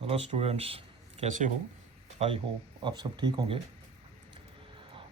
Hello students, कैसे हो? I hope आप सब ठीक होंगे।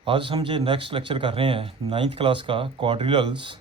आज हम जो नेक्स्ट लेक्चर कर रहे हैं नाइन्थ क्लास का quadrilaterals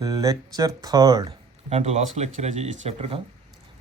lecture third and last lecture है जी इस चैप्टर का,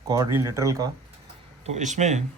क्वाड्रिलेटरल का। तो इसमें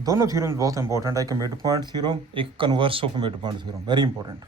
दोनों थ्योरम बहुत इंपॉर्टेंट है, एक मिड पॉइंट थ्योरम, एक converse of mid point theorem, very important.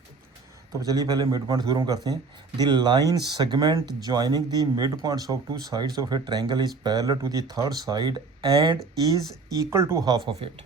तो चलिए पहले मिड पॉइंट थ्योरम करते हैं। The line segment joining the mid points of two sides of a triangle is parallel to the third side and is equal to half of it.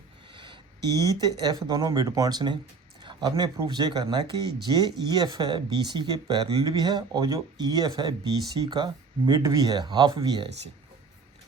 E तो F दोनों mid points ने। आपने proof ये करना है कि जे ई F है B C के पैरेलल भी है और जो ई एफ है बी सी का मिड भी है, हाफ भी है इससे,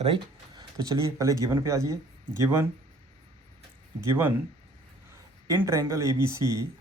राइट। तो चलिए पहले गिवन पे आ जाइए। Given given in triangle A B C,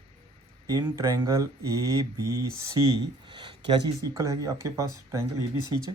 in triangle A B C क्या चीज़ इक्वल हैगी आपके पास ट्रायंगल ए बी सी च?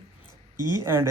E and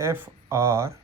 F are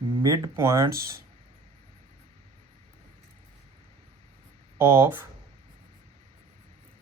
mid points of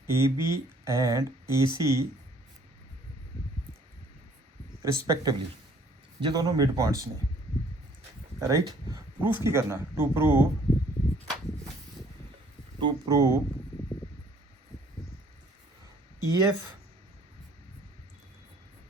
A B and A C respectively. ये दोनों मिड पॉइंट्स ने, right. Proof की करना, to prove E F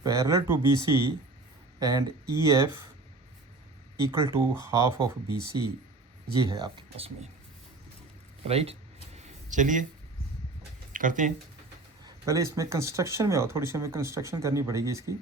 parallel to B C and E F equal to half of B C. ये है आपके पास में, right. चलिए करते हैं। पहले इसमें कंस्ट्रक्शन में आओ, थोड़ी सी हमें कंस्ट्रक्शन करनी पड़ेगी इसकी।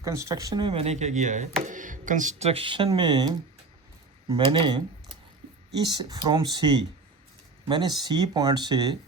कंस्ट्रक्शन में मैंने क्या किया है, कंस्ट्रक्शन में मैंने इस फ्रॉम सी, मैंने सी पॉइंट से,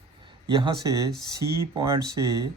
यहाँ से सी पॉइंट से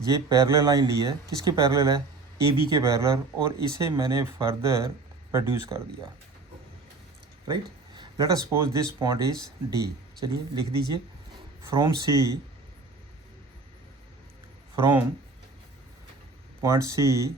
ये पैरेलल लाइन ली है। किसके पैरेलल है? ए बी के पैरेलल, और इसे मैंने फर्दर प्रोड्यूस कर दिया, right. Let us suppose this point is D. चलिए लिख दीजिए, from C, from point C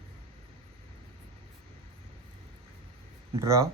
draw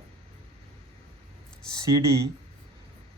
C D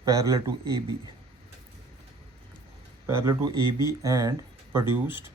parallel to A B, parallel to A B and produced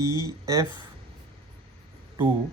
E F to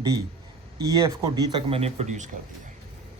D. E F को D तक मैंने produce कर दिया,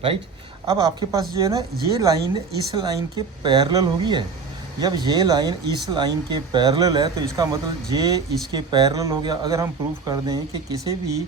right. अब आपके पास जो है ना, ये लाइन इस लाइन के पैरेलल होगी है। जब ये लाइन इस लाइन के पैरेलल है तो इसका मतलब ये इसके पैरेलल हो गया। अगर हम प्रूफ कर दें कि किसी भी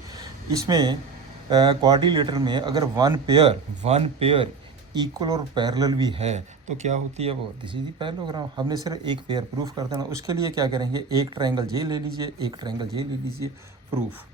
इसमें क्वाड्रिलेटर में अगर वन पेयर इक्वल और पैरेलल भी है तो क्या होती है वो, दिस इज द पैरेललोग्राम। हमने सिर्फ एक पेयर प्रूफ कर देना। उसके लिए क्या करेंगे, एक ट्रायंगल जे ले लीजिए, एक ट्रायंगल जे ले लीजिए, प्रूफ।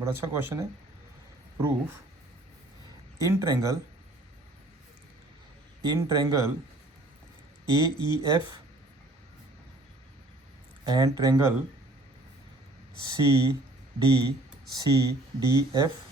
बड़ा अच्छा क्वेश्चन है। Proof in triangle A E F and triangle C D F.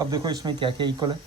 अब देखो इसमें क्या क्या इक्वल है।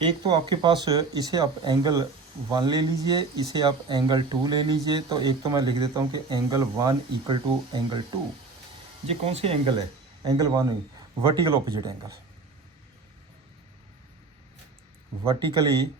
एक तो आपके पास इसे आप एंगल 1 ले लीजिए, इसे आप एंगल 2 ले लीजिए। तो एक तो मैं लिख देता हूँ कि एंगल 1 इक्वल टू एंगल 2। ये कौन सी एंगल है? एंगल 1 नहीं, vertical opposite angle, vertically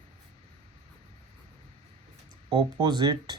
opposite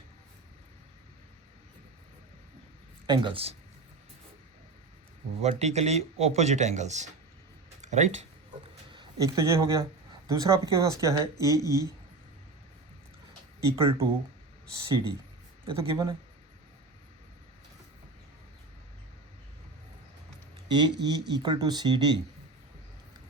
angles, vertically opposite angles, right. एक तो ये हो गया। दूसरा आपके पास क्या है, A E equal to C D. ये तो गिवन है। A E equal to C D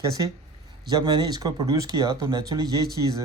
कैसे? जब मैंने इसको प्रोड्यूस किया तो नेचुरली ये चीज़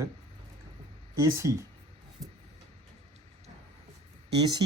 A C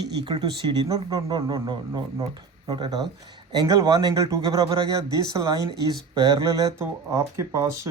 equal to C D, not not not not not not not not at all. Angle 1 angle 2 के बराबर आ गया। दिस लाइन इज पैरेलल है तो आपके पास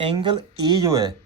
एंगल ए जो है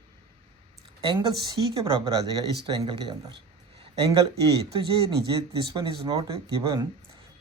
एंगल सी के बराबर आ जाएगा इस ट्रायंगल के अंदर। एंगल ए तो ये नहीं, ये this one is not given,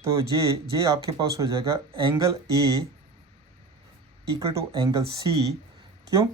तो ये आपके पास हो जाएगा angle A equal to angle C. क्यों?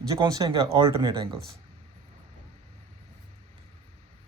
ये कौन से एंगल? Alternate angles.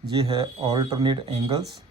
ये है alternate angles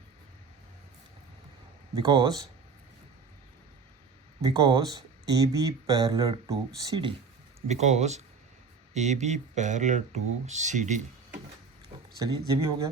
because A B parallel to C D, because A B parallel to C D. चलिए ये भी हो गया।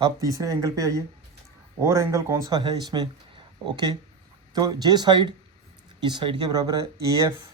अब तीसरे एंगल पे आइए, और एंगल कौन सा है इसमें? ओके, तो जे साइड इस साइड के बराबर है, A F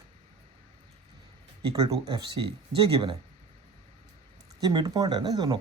equal to F C, ये गिवन है, ये मिड पॉइंट है ना दोनों,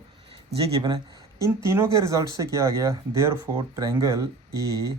ये गिवन है। इन तीनों के रिजल्ट से क्या आ गया? Therefore triangle A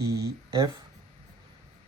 E F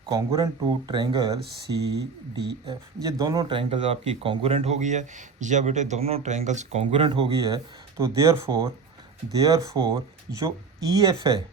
congruent to triangle C D F. ये दोनों ट्रायंगल्स आपकी कॉन्गुरेंट हो गई है, या बेटे दोनों ट्रायंगल्स कॉन्गुरेंट हो गई है, तो देयरफॉर जो ई एफ है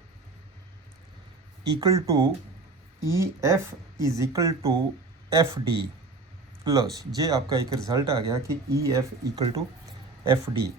equal to E F is equal to F D plus, ये आपका एक रिजल्ट आ गया कि E F equal to F D.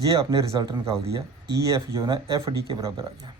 ये आपने रिजल्ट निकाल दिया, ई एफ जो है ना एफ डी के बराबर आ गया।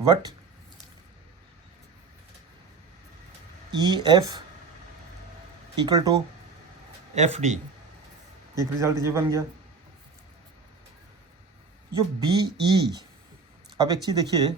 What E F equal to F D, एक रिजल्ट ये बन गया। जो बी ई, अब एक चीज़ देखिए,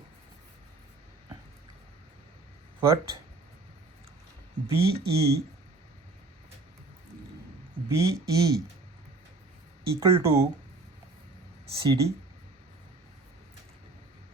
what B E equal to C D,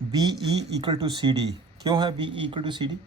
B E equal to C D. क्यों है B E equal to C D?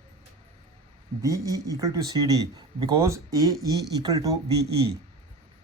B E equal to C D because A E equal to B E,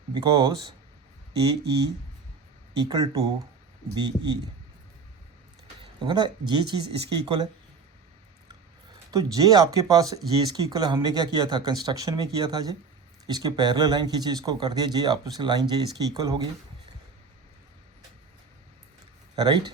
because A E equal to B E. देखो ना, ये चीज़ इसके equal है, तो जे आपके पास ये इसकी इक्वल है। हमने क्या किया था? कंस्ट्रक्शन में किया था, ये इसके पैरेलल लाइन खींची, इसको कर दिया, जे आपस लाइन जे इसकी इक्वल हो गई, राइट।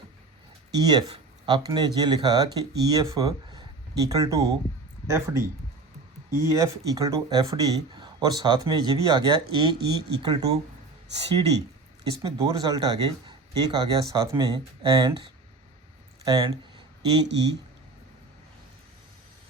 ई एफ आपने ये लिखा कि E F equal to F D, E F equal to F D, और साथ में ये भी आ गया A E equal to C D. इसमें दो रिज़ल्ट आ गए, एक आ गया साथ में and A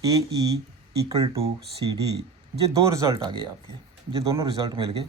E equal to C D. ये दो रिज़ल्ट आ गए आपके, ये दोनों रिज़ल्ट मिल गए।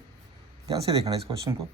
ध्यान से देखना इस क्वेश्चन को,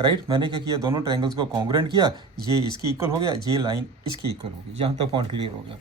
राइट। मैंने क्या किया? दोनों ट्रायंगल्स को कॉन्ग्रुएंट किया, ये इसकी इक्वल हो गया, ये लाइन इसकी इक्वल हो गई। यहाँ तक पॉइंट क्लियर हो गया।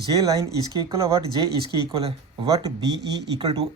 ये लाइन इसकी इक्वल है, वट जे इसकी इक्वल है, what B E equal to,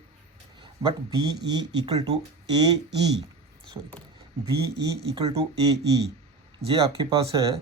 but B E equal to A E, sorry B E equal to A E, ये आपके पास है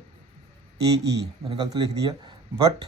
ए ई, मैंने गलत लिख दिया, but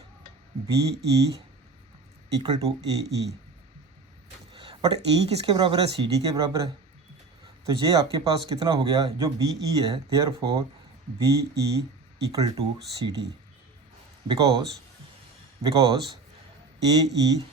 B E equal to A E, but A E किसके बराबर है? सी डी के बराबर है। तो ये आपके पास कितना हो गया? जो बी ई है, therefore B E equal to C D, because A E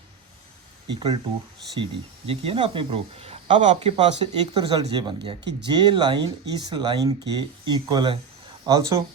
equal to C D. ये किया ना आपने प्रूव। अब आपके पास एक तो रिजल्ट ये बन गया कि जे लाइन इस लाइन के इक्वल है। Also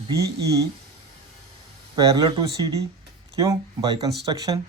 B E parallel to C D, क्यों? By construction,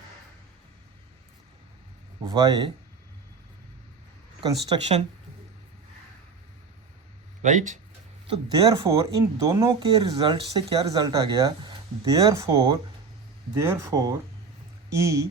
right. तो देयरफॉर इन दोनों के रिजल्ट से क्या रिजल्ट आ गया? Therefore E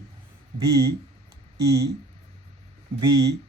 B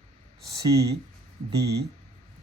C D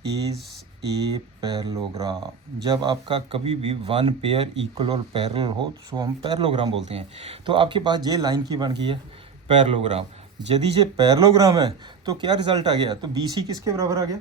is a parallelogram. जब आपका कभी भी वन पेयर इक्वल और पैरेलल हो तो हम पैरेललोग्राम बोलते हैं। तो आपके पास ये लाइन की बन गई है पैरेललोग्राम। यदि ये पैरेललोग्राम है तो क्या रिजल्ट आ गया? तो बी सी किसके बराबर आ गया?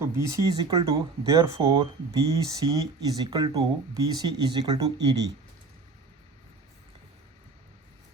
तो B C is equal to, therefore B C is equal to E D,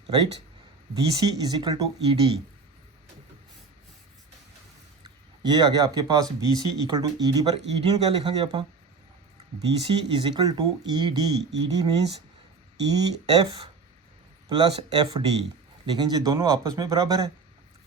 right. B C is equal to E D, ये आ गया आपके पास B C equal to E D. पर ई डी में क्या लिखेंगे आप? B C is equal to E D means E F plus F D, लेकिन ये दोनों आपस में बराबर है,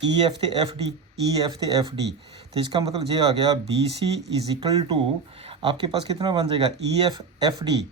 ई एफ थे एफ डी, ई एफ थे एफ डी। तो इसका मतलब ये आ गया B C is equal to, आपके पास कितना बन जाएगा? E F F D.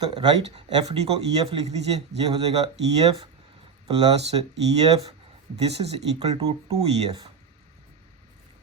तो राइट, एफ डी को ई एफ लिख दीजिए, ये हो जाएगा E F plus E F, this is equal to 2EF,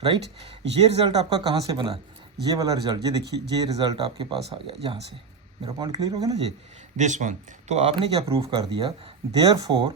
right. ये रिज़ल्ट आपका कहाँ से बना? ये वाला रिज़ल्ट, ये देखिए, ये रिज़ल्ट आपके पास आ गया यहाँ से। मेरा पॉइंट क्लियर हो गया ना जी? This one. तो आपने क्या प्रूव कर दिया? Therefore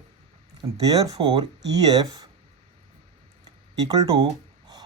E F equal to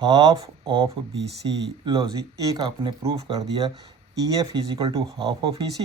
half of B C. लो जी, एक आपने प्रूव कर दिया, E F is equal to half of E C,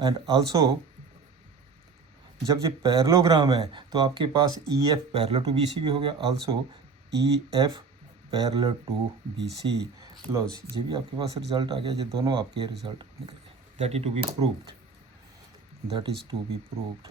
and also जब ये पैरेललोग्राम है तो आपके पास E F parallel to B C भी हो गया, also E F parallel to B C. लो ये भी आपके पास रिजल्ट आ गया, ये दोनों आपके रिजल्ट निकल गए। That is to be proved, that is to be proved.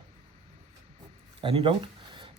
Any doubt?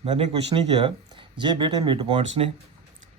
मैंने कुछ नहीं किया, ये बेटे मिड पॉइंट्स ने,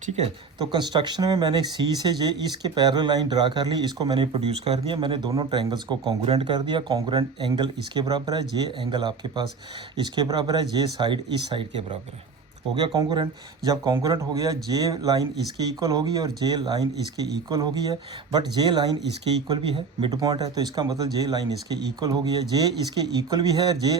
ठीक है। तो कंस्ट्रक्शन में मैंने सी से ये इसके पैरेलल लाइन ड्रा कर ली, इसको मैंने प्रोड्यूस कर दिया, मैंने दोनों ट्रायंगल्स को कॉन्ग्रुएंट कर दिया। कॉन्ग्रुएंट एंगल इसके बराबर है, ये एंगल आपके पास इसके बराबर है, ये साइड इस साइड के बराबर है, हो गया कॉन्ग्रुएंट। जब कॉन्ग्रुएंट हो गया, जे लाइन इसके इक्वल होगी और जे लाइन इसके इक्वल होगी है, बट जे लाइन इसके इक्वल भी है, मिड पॉइंट है, तो इसका मतलब जे लाइन इसके इक्वल होगी है, जे इसके इक्वल भी है, जे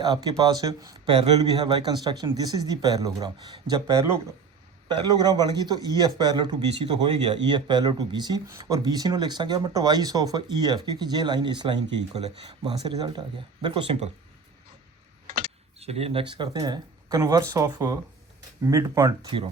आपके पास पैरेलल भी है by construction. This is the parallelogram. जब पैरेललोग्राम बन गई तो E F parallel to B C तो हो ही गया, E F parallel to B C, और बी सी ने लिख सकें मैं ट्वाइस ऑफ ई एफ, क्योंकि ये लाइन इस लाइन के इक्वल है, वहाँ से रिजल्ट आ गया, बिल्कुल सिंपल। चलिए नेक्स्ट करते हैं converse of mid point theorem.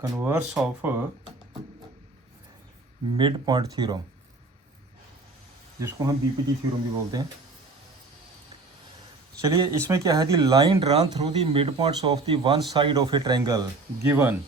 Converse of mid point theorem, जिसको हम बीपीटी थ्योरम भी बोलते हैं। चलिए इसमें क्या है, the line drawn through the mid points of the one side of a triangle given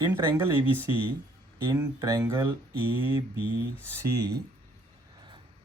in triangle ABC,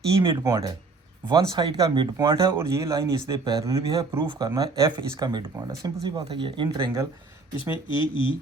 E mid point है, वन साइड का मिड पॉइंट है और ये लाइन इससे पैरेलल भी है, प्रूफ करना है एफ इसका मिड पॉइंट है। सिंपल सी बात है ये इन ट्रायंगल, इसमें A E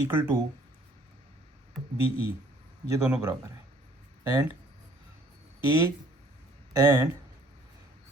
equal to B E, ये दोनों बराबर है, and A and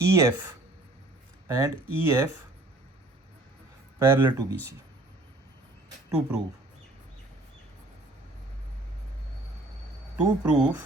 E F parallel to B C. to prove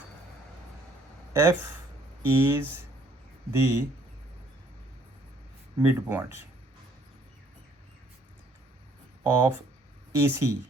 F is the midpoint of AC,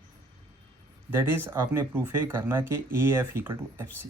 that is आपने प्रूफ ये करना कि AF इक्वल टू FC,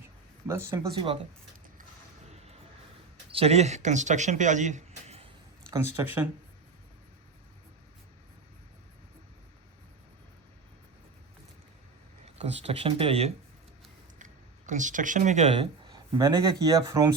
बस सिंपल सी बात है। चलिए कंस्ट्रक्शन पे आ जाइए। कंस्ट्रक्शन पे आइए। कंस्ट्रक्शन में क्या है, मैंने क्या किया, from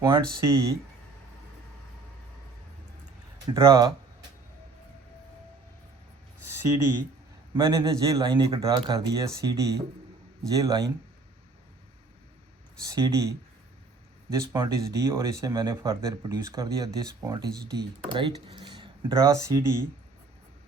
point C draw C D, मैंने ये लाइन एक ड्रा कर दी है सी डी, ये line C D, this point is D, और इसे मैंने फर्दर प्रोड्यूस कर दिया, this point is D, right. Draw C D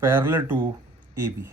parallel to A B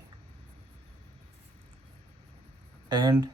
and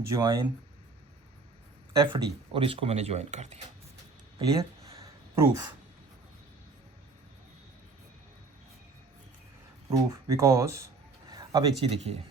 join F D, और इसको मैंने ज्वाइन कर दिया। क्लियर? प्रूफ बिकॉज अब एक चीज़ देखिए,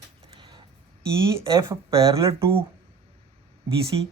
E F parallel to B C,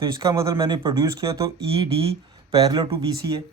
तो इसका मतलब मैंने प्रोड्यूस किया तो E D parallel to B C है,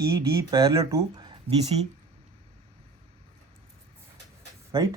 E D parallel to B C, right.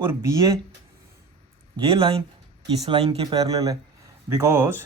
और बी ए, ये लाइन इस लाइन के पैरेलल है, because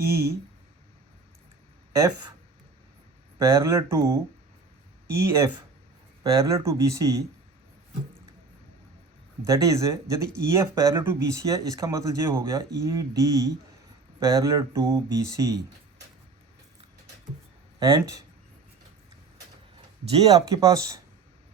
E F parallel to E F parallel to B C, that is यदि E F parallel to B C है, इसका मतलब ये हो गया E D parallel to B C, and J आपके पास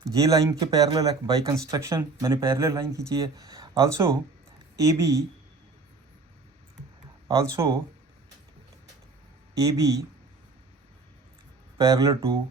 जे लाइन के पैरेलल है, बाय कंस्ट्रक्शन मैंने पैरेलल लाइन खींची है। Also A B parallel to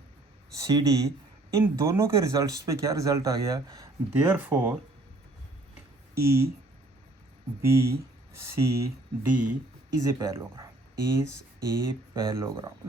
C D, इन दोनों के रिजल्ट्स पे क्या रिजल्ट आ गया, therefore E B C D is a parallelogram.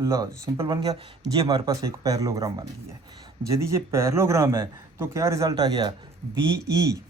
लो सिंपल बन गया, ये हमारे पास एक पैरेललोग्राम बन गया है। यदि ये पैरेललोग्राम है तो क्या रिजल्ट आ गया, बी ई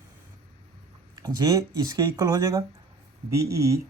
ये इसके इक्वल हो जाएगा, B E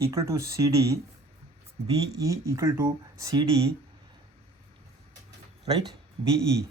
equal to C D, B E equal to C D, right, B E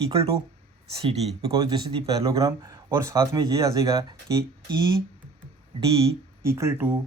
equal to C D, because this is the parallelogram. और साथ में ये आ जाएगा कि E D equal to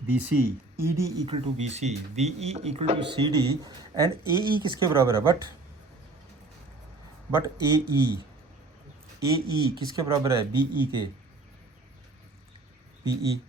B C, E D equal to B C, B E equal to C D and A E किसके बराबर है? बट ए ई किसके बराबर है? बी ई के, बी ई।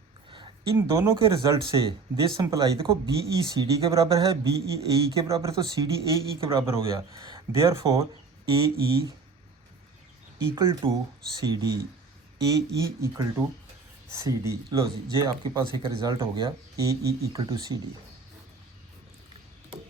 इन दोनों के रिजल्ट से दे सिंपलाई, देखो बी ई सी डी के बराबर है, बी ई ए ई के बराबर है, तो सी डी ए ई के बराबर हो गया। Therefore A E equal to C D, A E equal to C D. लो जी, ये आपके पास एक रिजल्ट हो गया, A E equal to C D.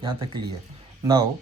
यहाँ तक क्लियर। नाउ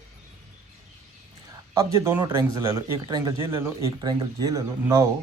अब ये दोनों ट्रायंगल ले लो, एक ट्रायंगल ये ले लो, एक ट्रायंगल ये ले लो। Now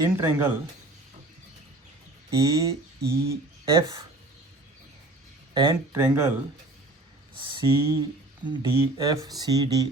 in triangle A E F and triangle C D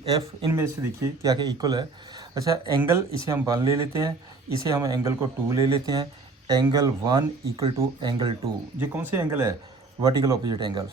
F, इनमें से देखिए क्या क्या इक्वल है। अच्छा, एंगल इसे हम 1 ले लेते हैं, इसे हम एंगल को 2 ले लेते हैं। एंगल 1 इक्वल टू एंगल 2, ये कौन से एंगल है? Vertical opposite angle,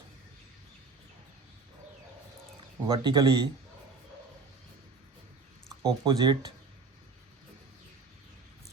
vertically opposite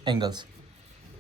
angles.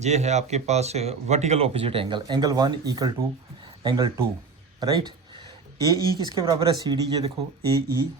ये है आपके पास vertical opposite angle, angle 1 equal to angle 2, right. A E किसके बराबर है? C D. ये देखो A E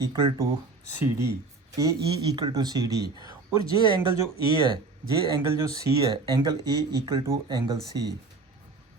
equal to C D, A E equal to C D. और ये एंगल जो ए है, ये एंगल जो सी है, angle A equal to angle C.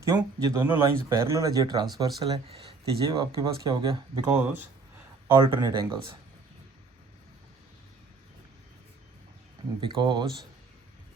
क्यों? ये दोनों लाइंस पैरेलल है, ये ट्रांसवर्सल है, तो ये आपके पास क्या हो गया? Because alternate angles, because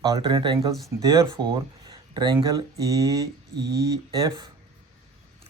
alternate angles, therefore triangle AEF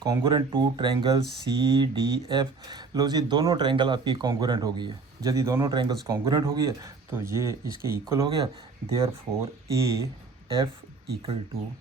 congruent to triangle CDF। लो जी, दोनों ट्रायंगल आपकी कॉन्ग्रुएंट हो गई है। यदि दोनों ट्रायंगल्स कॉन्ग्रुएंट हो गई है तो ये इसके इक्वल हो गया। Therefore A F equal to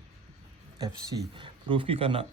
F C. Proof की करना,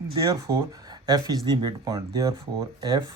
therefore F is the mid point, therefore F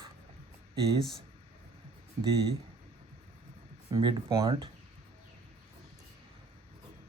is the mid point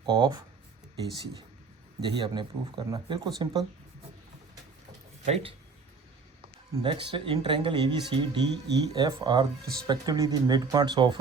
of A C. यही आपने प्रूफ करना, बिल्कुल simple, right. Next, in triangle A B C D E F are respectively the mid points of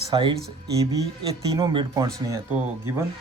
sides A B. ये तीनों मिड पॉइंट्स नहीं है, तो given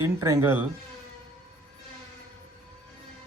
in triangle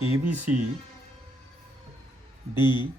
A B C D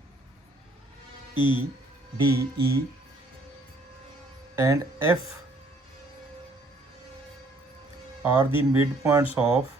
E and F are the midpoints of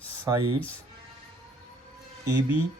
sides AB,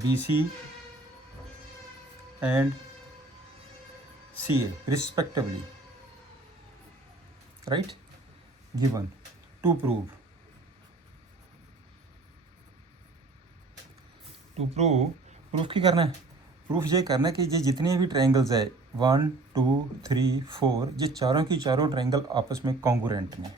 BC and CA respectively, right? Given to prove proof की करना है। प्रूफ ये करना है कि ये जितने भी ट्रायंगल्स है 1 2 3 4, ये चारों की चारों ट्रायंगल आपस में कॉन्ग्रुएंट हैं,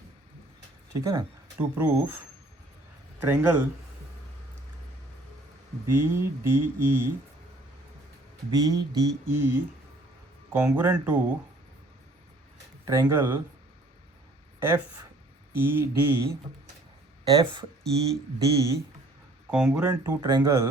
ठीक है ना। To proof triangle B D E congruent to triangle F E D congruent to triangle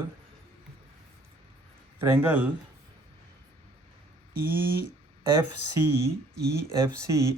EFC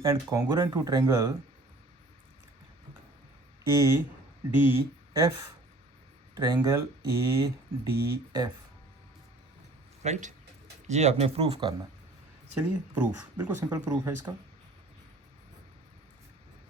and congruent to triangle ADF, right. ये आपने प्रूफ करना। चलिए प्रूफ, बिल्कुल सिंपल प्रूफ है इसका।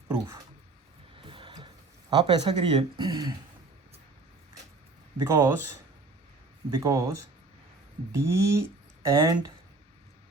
प्रूफ आप ऐसा करिए, because D and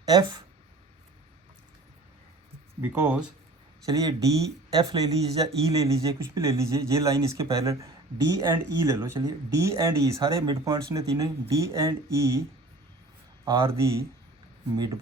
F, because चलिए डी एफ ले लीजिए या ई ले लीजिए, कुछ भी ले लीजिए, ये लाइन इसके पैरेलल, डी एंड ई ले लो। चलिए डी एंड ई सारे मिड पॉइंट्स ने तीनों, D and E are the mid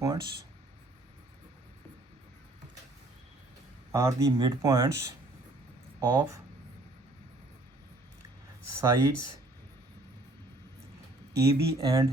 points of sides AB and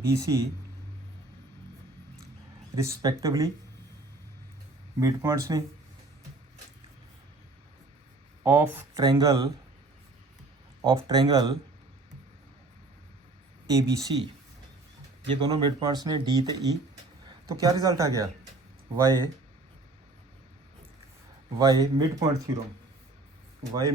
BC respectively, mid points ने ऑफ ट्रायंगल ABC, ये दोनों मिड पॉइंट्स ने D ते E। तो क्या रिजल्ट आ गया, by mid point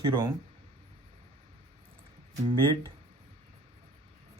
theorem, mid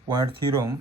point theorem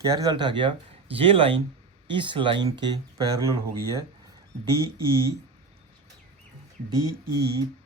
क्या रिजल्ट आ गया, ये लाइन इस लाइन के पैरेलल हो गई है, D E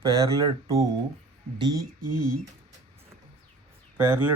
parallel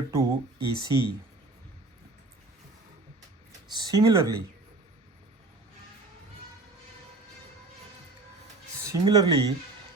to A C. Similarly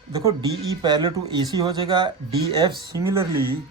देखो D E parallel to A C हो जाएगा, D F similarly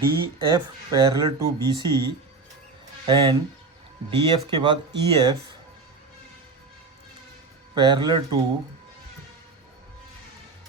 D F parallel to B C, and D F के बाद E F parallel to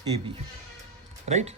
A B, right.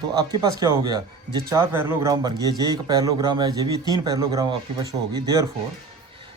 तो आपके पास क्या हो गया, ये 4 पैरेललोग्राम बन गए, ये एक पैरेललोग्राम है, ये भी 3 पैरेललोग्राम आपके पास होगी। देयरफॉर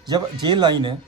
जब ये लाइन है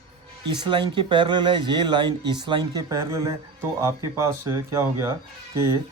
इस लाइन के पैरेलल है, ये लाइन इस लाइन के पैरेलल है, तो आपके पास क्या हो गया कि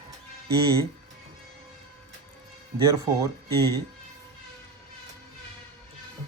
ए, देयरफॉर ए,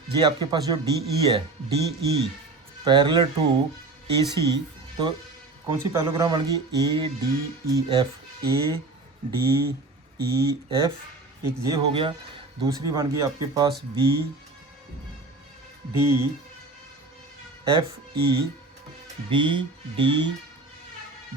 ये आपके पास जो डी ई है, D E parallel to A C, तो कौन सी पैरेललोग्राम बन गई, A D E F, A D E F, एक ये हो गया। दूसरी बन गई आपके पास B D F E, B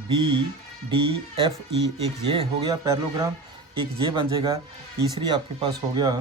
D F E, एक ये हो गया पैरेललोग्राम, एक ये बन जाएगा। तीसरी आपके पास हो गया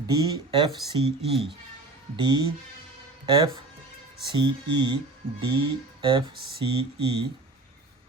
D F C E,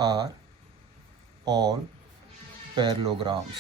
are all parallelograms,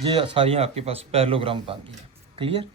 ये सारी आपके पास पैरेललोग्राम बन गई है। क्लियर।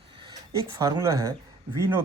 एक फार्मूला है, वी नो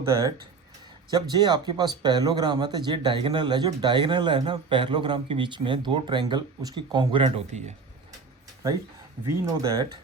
दैट जब ये आपके पास पैरेललोग्राम है तो ये डायगोनल है, जो डायगोनल है ना पैरेललोग्राम के बीच में दो ट्रायंगल उसकी कॉन्ग्रुएंट होती है, right. We know that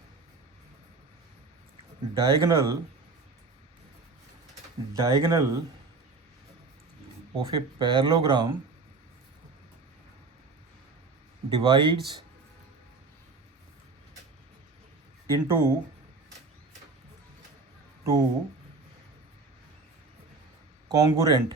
diagonal of a parallelogram divides into two congruent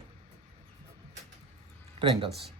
triangles,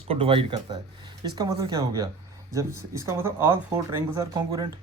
को डिवाइड करता है। इसका मतलब क्या हो गया, जब इसका मतलब all 4 triangles are congruent,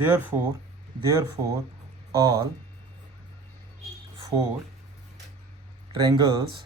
therefore all 4 triangles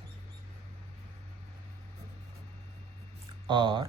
are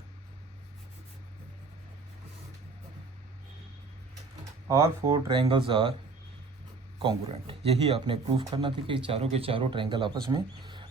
congruent. यही आपने प्रूफ करना था कि चारों के चारों ट्रायंगल आपस में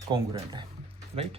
कॉन्ग्रुएंट है, right.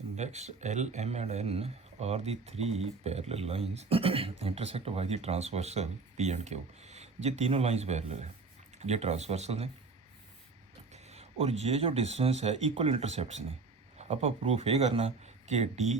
Next L M and N are the 3 parallel lines intersect by the transversal P and Q. ये तीनों लाइंस पैरेलल है, ये ट्रांसवर्सल है, और ये जो डिस्टेंस है इक्वल इंटरसेप्ट्स ने। अब आप प्रूफ ये करना कि डी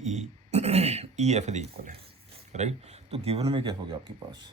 ई एफ दी इक्वल है, राइट। तो गिवन में क्या हो गया आपके पास,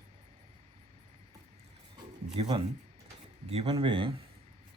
गिवन में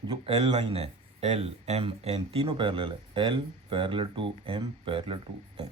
जो एल लाइन है, एल एम एन तीनों पैरेलल है, L parallel to M parallel to N,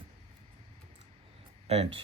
and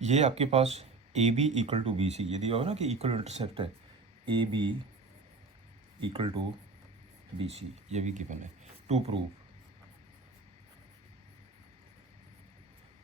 ये आपके पास A B equal to B C, ये दिया होगा ना कि इक्वल इंटरसेक्ट है, A B equal to B C, ये भी गिवन है। टू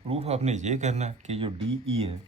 प्रूफ आपने ये करना है कि जो डी ई है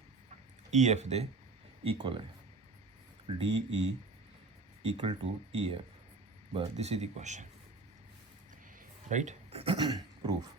ई एफ दे इक्वल है, D E equal to E F, बस this is the question, right. Proof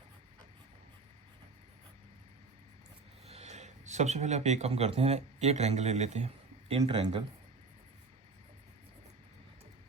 सबसे पहले आप एक काम करते हैं, ए ट्रायंगल ले लेते हैं, in triangle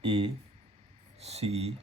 A C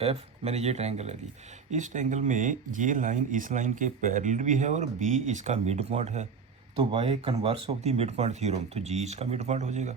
F, मैंने ये ट्रायंगल ले ली। इस ट्रायंगल में ये लाइन इस लाइन के पैरेलल भी है और बी इसका मिड पॉइंट है, तो by converse of the mid point theorem तो जी इसका मिड पॉइंट हो जाएगा।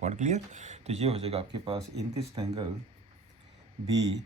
Point clear. तो ये हो जाएगा आपके पास in this triangle B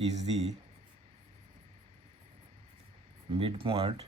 is the mid point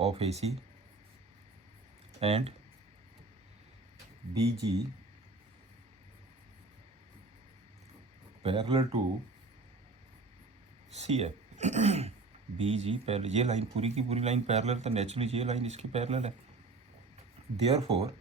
of A C and B G parallel to C F, B G parallel, ये लाइन पूरी की पूरी लाइन पैरेलल, तो नेचुरली ये लाइन इसकी पैरेलल है। देयरफॉर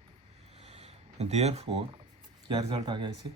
क्या रिजल्ट आ गया इससे,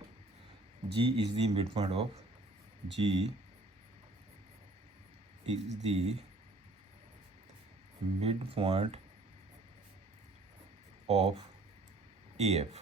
G is the mid point of, G is the mid point of A F.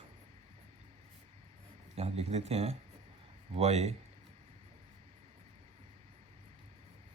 यहाँ लिख देते हैं by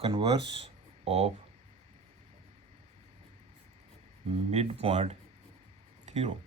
converse of mid point theorem,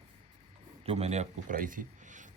जो मैंने आपको कराई थी,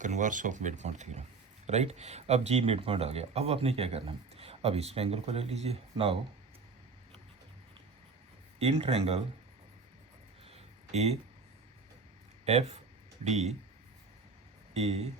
converse of mid point theorem, right. अब जी मिड पॉइंट आ गया, अब आपने क्या करना है, अब इस ट्रायंगल को ले लीजिए। Now in triangle A F D, A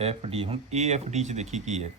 F D, हम ए एफ डी च देखी की है,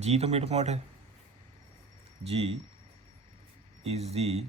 जी तो मिड पॉइंट है, G is the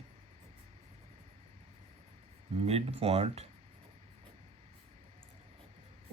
mid point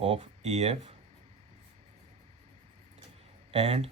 of A F and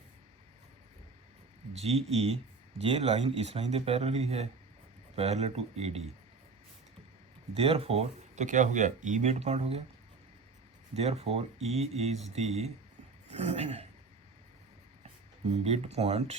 G E, ये लाइन इस लाइन के पैरेलल ही है, parallel to A D. Therefore तो क्या हो गया, ई मिड पॉइंट हो गया। Therefore E is the mid point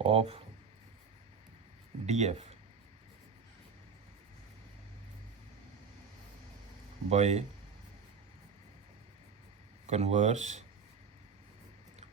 of D F by converse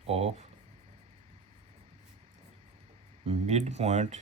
of mid point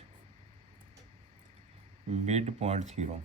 theorem,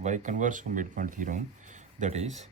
by converse of mid point theorem, that is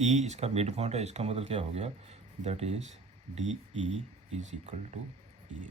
E इसका mid point है, इसका मतलब क्या हो गया, that is D E is equal to E A.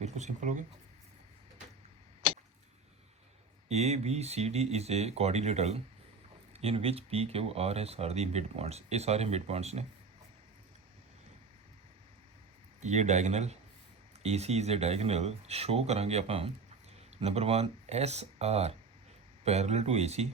बिल्कुल simple हो गया। A B C D is a quadrilateral in which P Q R S are the mid points, ये सारे मिड पॉइंट्स ने, ये diagonal A C is a diagonal show करांगे ਆਪਾਂ। Number 1 S R parallel to A C,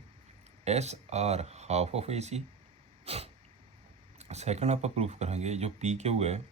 S R half of A C. Second आप proof करांगे जो P Q है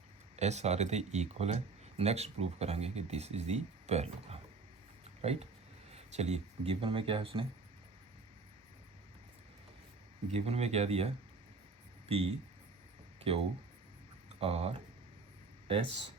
एस आर के इक्वल है। नेक्स्ट प्रूफ करांगे कि this is the parallel, right. चलिए गिवन में क्या है, उसने गिवन में क्या दिया, P Q R S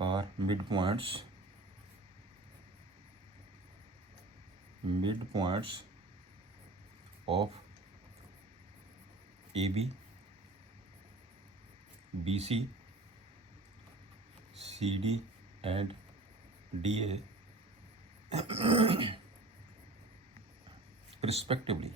are mid points of A B, B C, C D and D A respectively.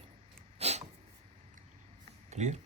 Clear.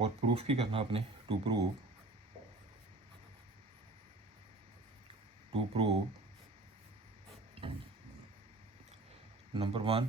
और प्रूफ की करना आपने, to prove number 1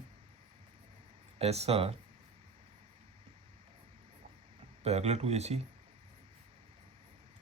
S R parallel to A C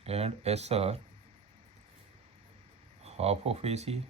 and S R half of A C.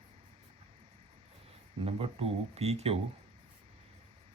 Number 2 P Q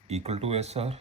equal to S are.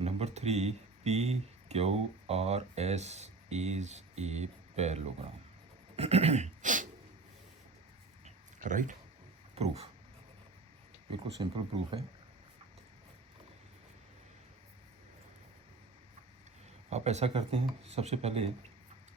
Number 3 P Q R S is a parallelogram, right. Proof बिल्कुल simple proof है। आप ऐसा करते हैं, सबसे पहले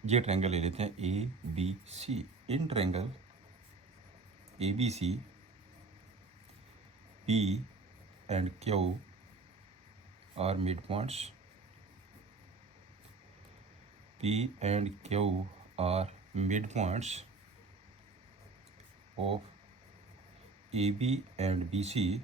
ये triangle ले लेते हैं A B C. In triangle A B C P and Q R mid points, P and Q R mid points of A B and B C.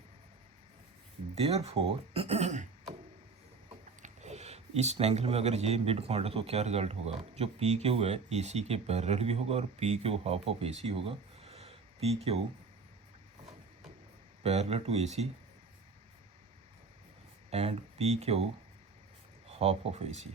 Therefore इस ट्रायंगल में अगर ये मिड पॉइंट है तो क्या रिजल्ट होगा, जो P Q है ए सी के पैरेलल भी होगा और P Q half of A C होगा। P Q parallel to A C and P Q half of A C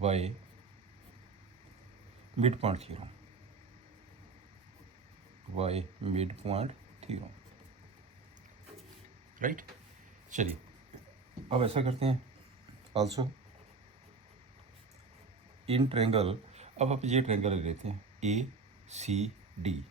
by mid point theorem, by mid point ही रॉन्ग, राइट। चलिए अब ऐसा करते हैं, आल्सो इन ट्रेंगल, अब आप ये ट्रेंगल लेते हैं A C D,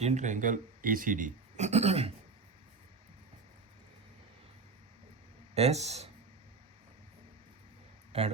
in triangle A C D, S and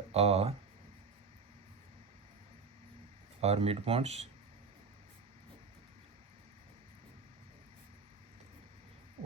R mid points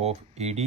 of AD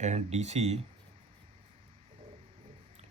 and DC,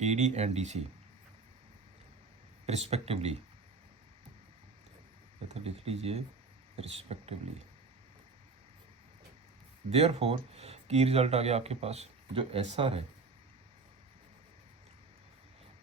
AD and DC respectively, तो लिख लीजिए रिस्पेक्टिवली। देयरफॉर की रिजल्ट आ गया आपके पास, जो एस आर है,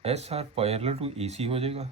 S R parallel to A C हो जाएगा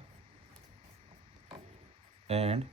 and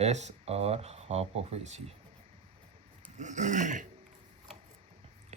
S R half of A C,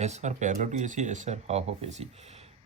S R parallel to A C, S R half of A C.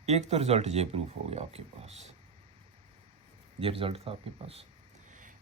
एक तो रिजल्ट ये प्रूफ हो गया आपके पास, ये रिजल्ट था आपके पास,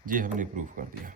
ये हमने प्रूफ कर दिया,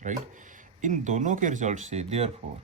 राइट। इन दोनों के रिजल्ट से देयरफॉर,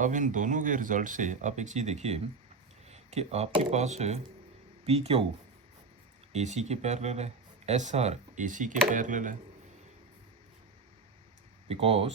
अब इन दोनों के रिजल्ट से आप एक चीज़ देखिए कि आपके पास पी क्यू ए सी के पैरेलल है, एस आर ए सी के पैरेलल है, because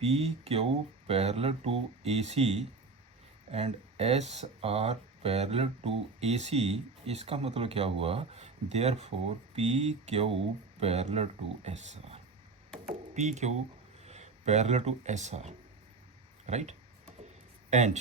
P Q parallel to A C and S R parallel to A C, इसका मतलब क्या हुआ, therefore P Q parallel to S R, P Q parallel to S R, right. And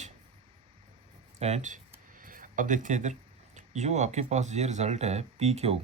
अब देखते हैं इधर, जो आपके पास ये रिज़ल्ट है पी क्यू,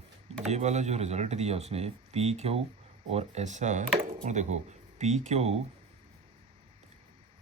ये वाला जो रिज़ल्ट दिया उसने पी क्यू और एस आर, और देखो P Q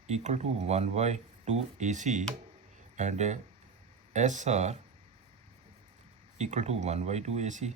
equal to 1/2 A C and S R equal to 1/2 A C.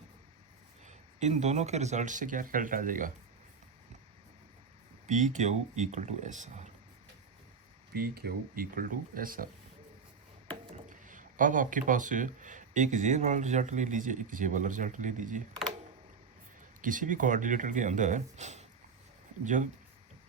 इन दोनों के रिजल्ट से क्या रिजल्ट आ जाएगा, P Q equal to S R, P Q equal to S R. अब आपके पास एक ये वाला रिजल्ट ले लीजिए, एक ये वाला रिजल्ट ले लीजिए। किसी भी कोऑर्डिनेटर के अंदर जब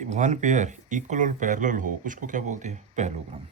वन पेयर इक्वल और पैरेलल हो, उसको क्या बोलते हैं, parallelogram.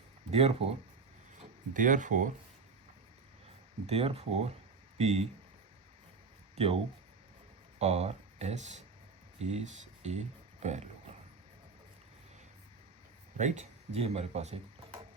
Therefore P Q R S is a parallelogram, right. ये हमारे पास एक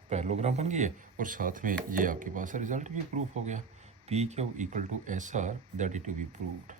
पैरेललोग्राम बन गई है, और साथ में ये आपके पास रिजल्ट भी प्रूफ हो गया, P Q equal to S R, that is to be proved.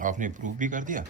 आपने प्रूफ भी कर दिया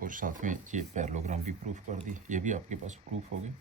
और साथ में ये पैरेललोग्राम भी प्रूफ कर दी, ये भी आपके पास प्रूफ हो गया।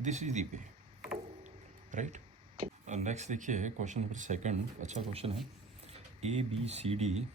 This is the way, right. Next देखिए क्वेश्चन नंबर सेकंड, अच्छा क्वेश्चन है। A B C D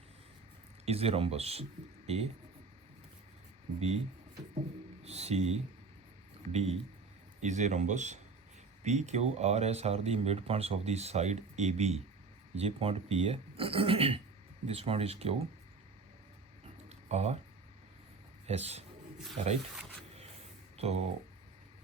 is a rhombus, A B C D is a rhombus, P Q R S are the mid points of the side A B, ये point P है, this point is Q R S, right. तो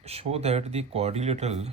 show that the quadrilateral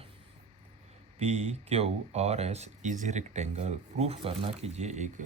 P Q R S is a rectangle, proof करना कि ये एक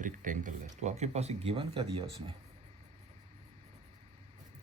rectangle है। तो आपके पास गिवन क्या दिया उसने,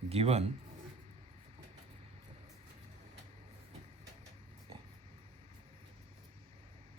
given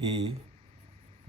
A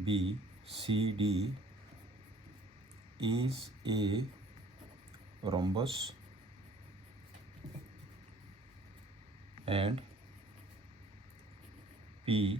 B C D is a rhombus and P,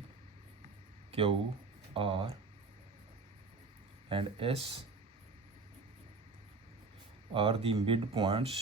Q, R and S are the midpoints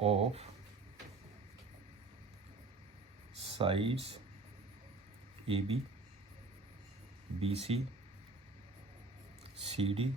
of sides AB, BC, CD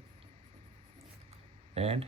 and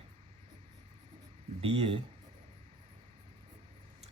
DA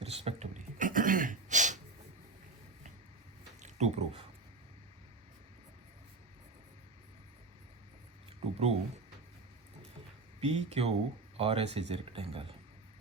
respectively. To prove PQRS is a rectangle,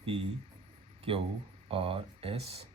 PQRS R S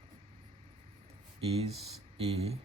is a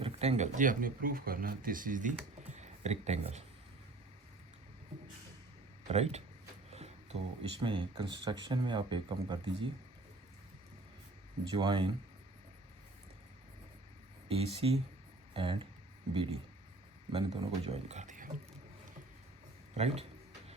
rectangle. जी आपने prove करना this is the rectangle, right. तो इसमें construction में आप एक काम कर दीजिए, join A C and B D, मैंने दोनों को ज्वाइन कर दिया, राइट।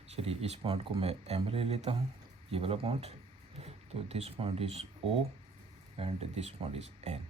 चलिए इस पॉइंट को मैं एम ले लेता हूँ, ये वाला पॉइंट। तो this point is O and this point is N.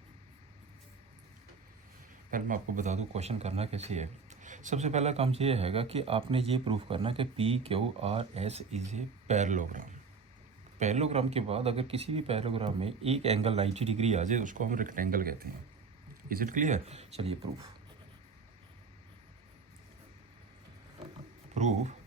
पहले मैं आपको बता दूँ क्वेश्चन करना कैसे है। सबसे पहला काम ये हैगा कि आपने ये प्रूव करना कि P Q R S is a parallelogram. Parallelogram के बाद अगर किसी भी पैरेललोग्राम में एक एंगल 90 डिग्री आ जाए उसको हम रेक्टेंगल कहते हैं। Is it clear? चलिए प्रूफ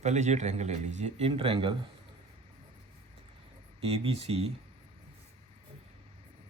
पहले ये ट्रायंगल ले लीजिए। In triangle A B C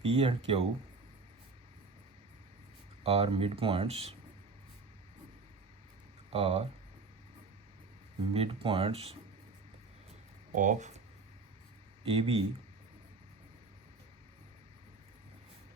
P and Q R mid points of AB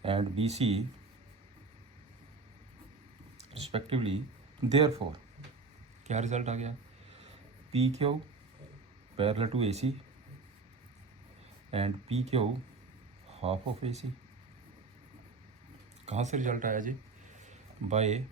and BC respectively, therefore क्या रिजल्ट आ गया? PQ parallel to AC and PQ half of AC। कहाँ से रिजल्ट आया जी? By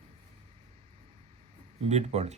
mid point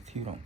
theorem.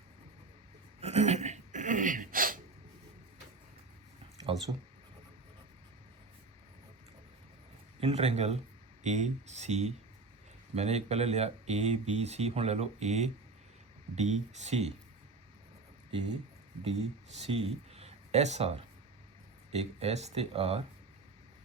also in triangle A C, मैंने एक पहले लिया ए बी सी, हम ले लो A D C S R, एक एस ते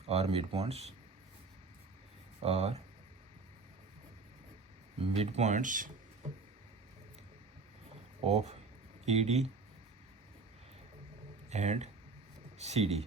R mid points of A D and C D.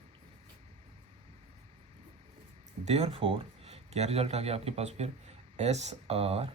Therefore क्या रिजल्ट आ गया आपके पास फिर? S R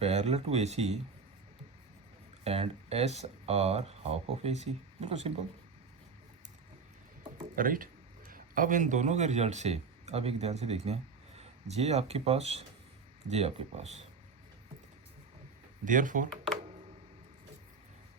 parallel to A C and S R half of A C. बिल्कुल सिंपल, राइट। अब इन दोनों के रिजल्ट से अब एक ध्यान से देखते हैं, ये आपके पास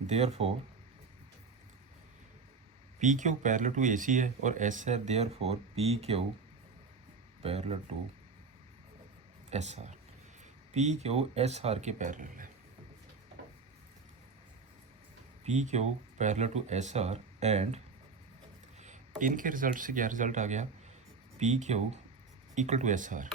therefore P Q parallel to A C है और एस है, therefore P Q parallel to S R. P Q S R के पैरेलल है, P Q parallel to S R and इनके रिजल्ट से क्या रिजल्ट आ गया? P Q equal to S R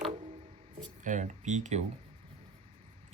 and P Q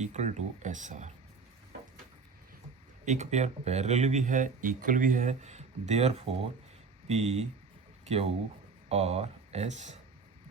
equal to S R. एक pair parallel भी है, इक्वल भी है, therefore P Q R S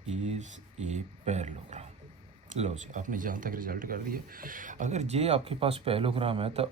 is a parallelogram. लो जी आपने जहाँ तक रिजल्ट कर दिए। अगर जे आपके पास पैरेललोग्राम है तो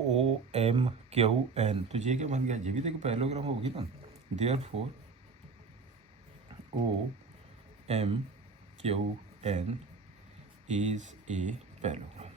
ओ एम क्यू एन, तो ये क्या बन गया? ये भी तो पैरेललोग्राम होगी ना। Therefore O M Q N is a parallelogram.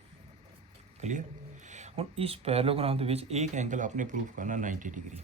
Clear? और इस पैरेललोग्राम के विच एक एंगल आपने प्रूव करना 90 डिग्री।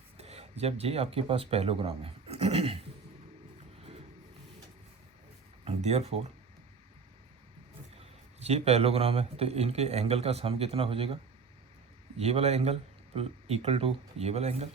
जब ये आपके पास पैरेललोग्राम है देयरफॉर ये पैरेललोग्राम है तो इनके एंगल का सम कितना हो जाएगा? ये वाला एंगल इक्वल टू ये वाला एंगल,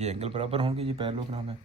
ये एंगल बराबर होंगे, ये पैरेललोग्राम है।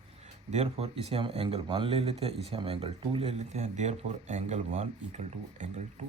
देयरफॉर इसे हम एंगल 1 ले लेते हैं, इसे हम एंगल 2 ले लेते हैं। Therefore angle 1 equal to angle 2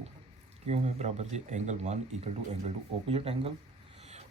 क्यों है बराबर जी? Angle 1 equal to angle 2, opposite angle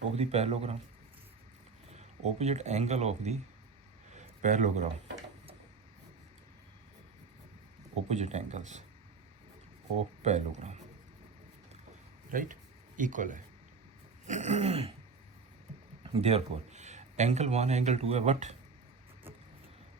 of the parallelogram, opposite angle of the parallelogram, opposite angles of parallelogram, right, equal है। देयरफॉर एंगल 1 एंगल 2 है, बट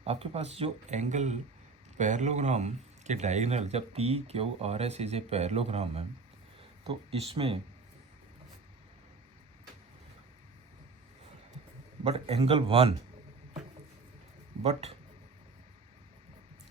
आपके पास जो एंगल पैरेललोग्राम के डायगोनल जब P Q R S is a parallelogram है तो इसमें बट एंगल 1, बट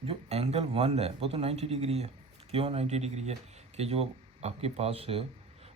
जो एंगल 1 है वो तो 90 डिग्री है। क्यों 90 डिग्री है? कि जो आपके पास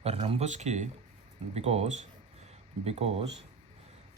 रंबस के because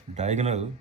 diagonals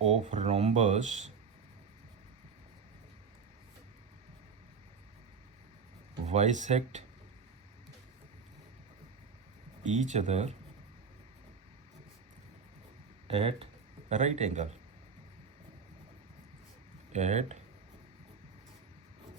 of rhombus bisect each other at right angle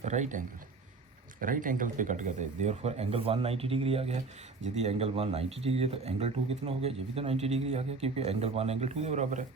right angle पे कट गए थे, देयर फॉर एंगल 190 डिग्री आ गया है। यदि एंगल 190 डिग्री है तो एंगल 2 कितना हो गया, ये भी तो 90 डिग्री आ गया, क्योंकि एंगल 1 एंगल 2 के बराबर है।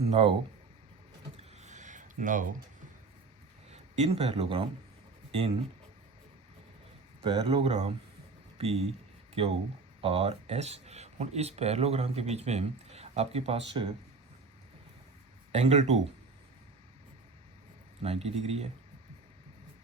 Now in parallelogram P Q R S, और इस पैरेललोग्राम के बीच में आपके पास एंगल 2 90 डिग्री है।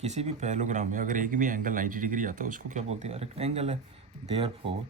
किसी भी पैरेललोग्राम में अगर एक भी एंगल 90 डिग्री आता है उसको क्या बोलते हैं, रेक्टेंगल है। Therefore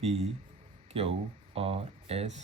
P Q R S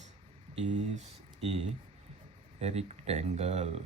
is a rectangle.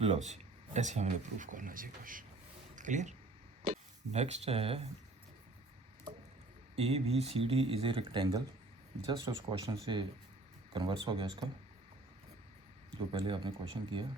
लो जी, ऐसे हमें प्रूफ करना चाहिए क्वेश्चन। क्लियर। नेक्स्ट है A B C D is a rectangle. Just उस क्वेश्चन से कन्वर्स हो गया इसका, जो पहले आपने क्वेश्चन किया।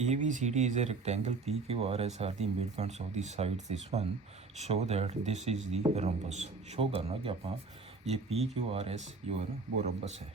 A B C D is a rectangle, P Q R S are the mid points of the sides, this one show that this is the rhombus. Show करना कि आप ये पी क्यू आर एस जो है ना वो rhombus है,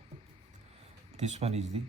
this one is the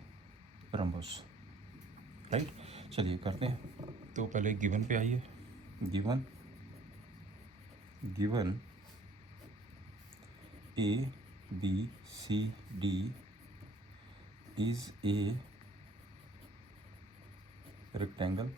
rhombus, right. चलिए करते हैं। तो पहले गिवन पे आइए। Given A B C D is a rectangle,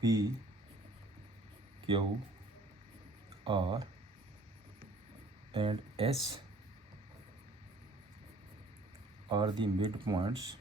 P Q R and S are the midpoints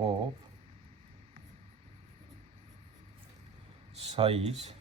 of sides।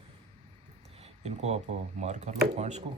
इनको आप मार्क कर लो पॉइंट्स को।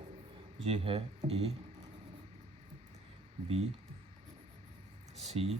ये है A B C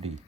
D,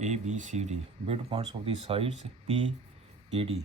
A B C D mid points of the sides P A D.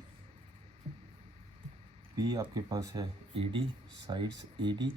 P आपके पास है A D, sides A D,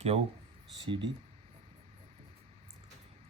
Q C D,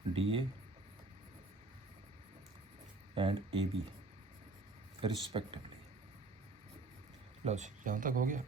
D A and A B respectively. लो यहाँ तक हो गया।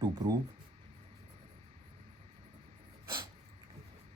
To prove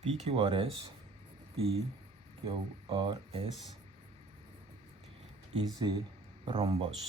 P Q R S is a rhombus।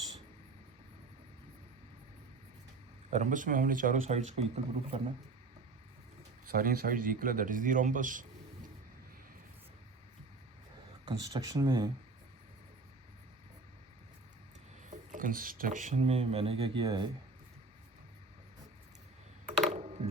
Rhombus में हमने चारों साइड्स को इक्वल प्रूफ करना है, सारी साइड्स इक्वल है, that is the rhombus. Construction में मैंने क्या किया है,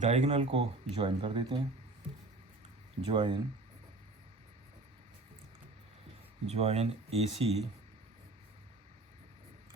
डायगोनल को ज्वाइन कर देते हैं। Join A C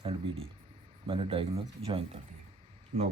and B D, मैंने डायगोनल ज्वाइन कर दिया। नो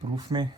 प्रूफ में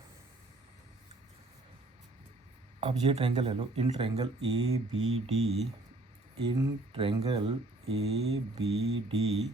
अब ये ट्रायंगल ले लो, in triangle A B D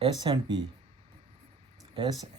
S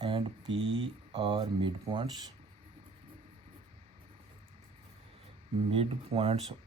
and P are midpoints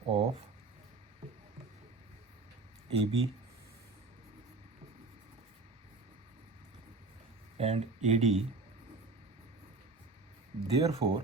of AB and AD. Therefore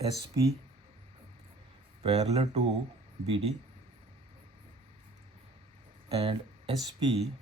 SP parallel to BD and SP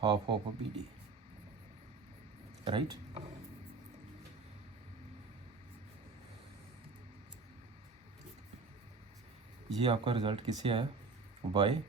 half of BD, right? ये आपका रिजल्ट किससे आया, by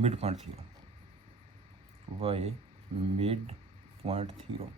mid point theorem.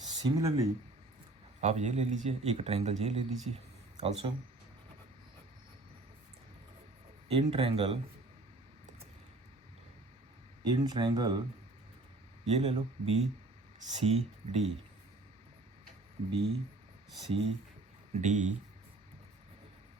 Similarly आप ये ले लीजिए, एक triangle ये ले लीजिए, ऑल्सो इन ट्रायंगल ये ले लो B C D, B C D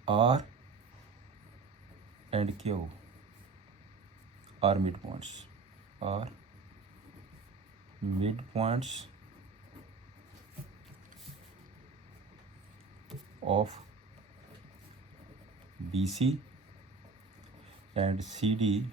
R and Q R mid points, R mid points of BC and CD,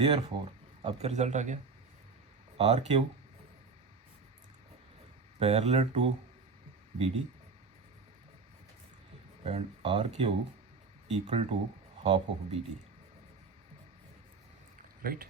therefore अब क्या रिजल्ट आ गया, R Q parallel to BD and R Q equal to half of BD, right.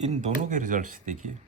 इन दोनों के results देखिए,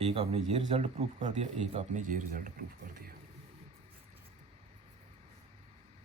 एक आपने ये रिजल्ट प्रूफ कर दिया, एक आपने ये रिजल्ट प्रूफ कर दिया।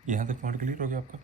यहाँ तक पॉइंट क्लियर हो गया आपका।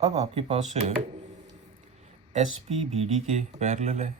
अब आपके पास एस पी बी डी के पैरेलल है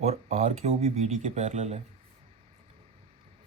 और आर क्यू भी बी डी के पैरेलल है,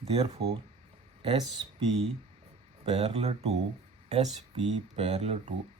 therefore S P parallel to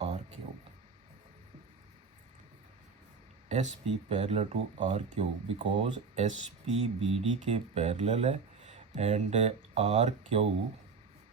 R Q, S P parallel to R Q because S P B D के पैरेलल है and R Q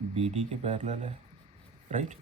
B D के parallel है, right.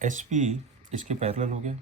S P इसके parallel हो गया,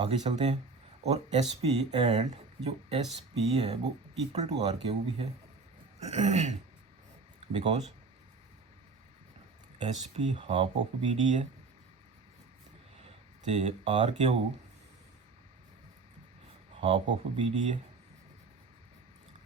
आगे चलते हैं। और एस पी एंड जो एस पी है वो इक्वल टू आर क्यू भी है because S P half of B D है तो R Q half of B D है,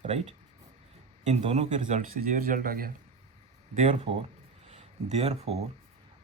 राइट। इन दोनों के रिजल्ट से ये रिजल्ट आ गया, देयरफॉर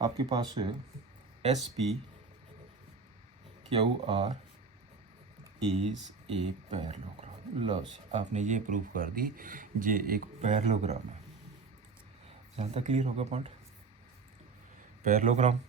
आपके पास S P Q R is a parallelogram. लो आपने ये प्रूफ कर दी ये एक पैरेललोग्राम है। यहाँ तक क्लियर होगा पॉइंट, पैरेललोग्राम।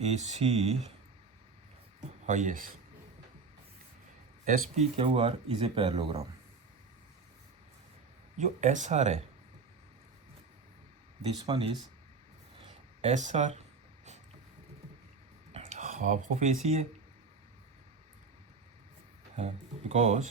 ए सी हाईएस S P Q R is a parallelogram. जो एस आर है this one is S R half of A C है बिकॉज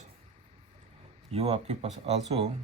जो आपके पास also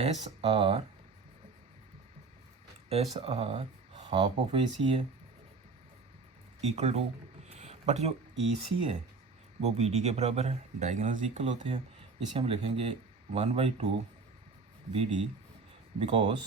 S R half of A C है equal to, but जो ए C है वो बी डी के बराबर है, डायगोनल्स इक्वल होते हैं, इसे हम लिखेंगे 1/2 B D because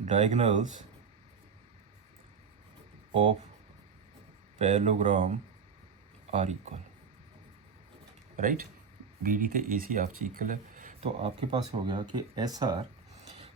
diagonals of parallelogram are equal, right. B D के ए सी आपसे इक्वल है, तो आपके पास हो गया कि S R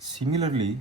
similarly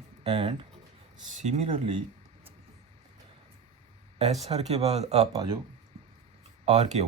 S R के बाद आप आ जाओ R Q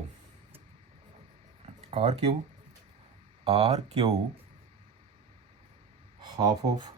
half of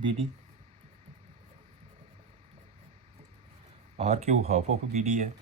B D, R Q half of B D है।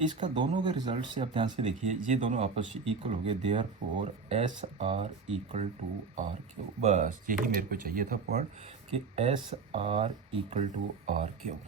इसका दोनों के रिजल्ट से आप ध्यान से देखिए, ये दोनों आपस में इक्वल हो गए, therefore S R equal to R Q. बस यही मेरे को चाहिए था पॉइंट कि S R equal to R Q.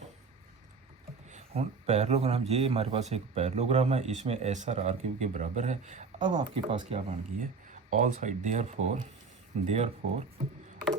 हम पैरेललोग्राम, ये हमारे पास एक पैरेललोग्राम है, इसमें एस आर क्यू के बराबर है। अब आपके पास क्या बन गई है, all side therefore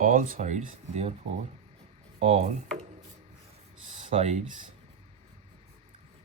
all sides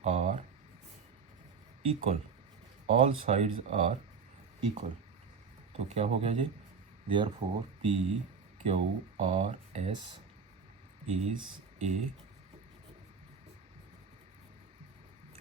are equal, all sides are equal. तो क्या हो गया जी, therefore P Q R S is a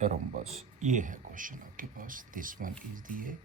rhombus. ये है क्वेश्चन आपके पास, this one is the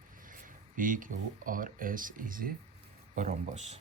P Q R S is a rhombus,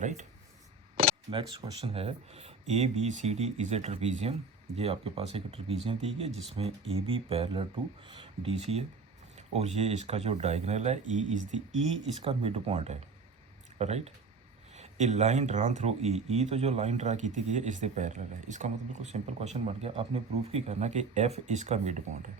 right. Next question है A B C D is a trapezium. ये आपके पास एक ट्रेपीजियम दी गई जिसमें A B parallel to D C है और ये इसका जो डायगोनल है ई इज़ दी, ई इसका मिड पॉइंट है, राइट। ए लाइन ड्रान थ्रू ई तो जो लाइन ड्रा की गई है इससे पैरेलल है। इसका मतलब बिल्कुल सिंपल क्वेश्चन बन गया। आपने प्रूफ की करना कि एफ इसका मिड पॉइंट है,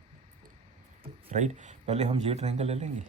राइट। पहले हम ये ट्रायंगल ले लेंगे,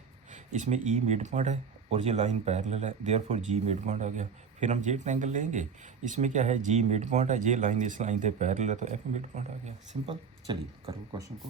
इसमें ई मिड पॉइंट है और ये लाइन पैरेलल है, देयरफॉर जी मिड पॉइंट आ गया। फिर हम ये ट्रायंगल लेंगे, इसमें क्या है, जी मिड पॉइंट है, ये लाइन इस लाइन से पैरेलल है, तो एफ मिड पॉइंट आ गया। सिंपल। चलिए करो क्वेश्चन को।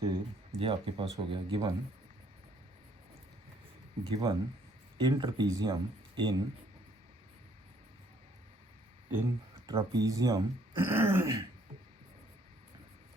तो ये आपके पास हो गया given in trapezium in trapezium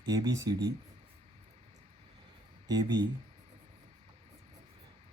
A B C D AB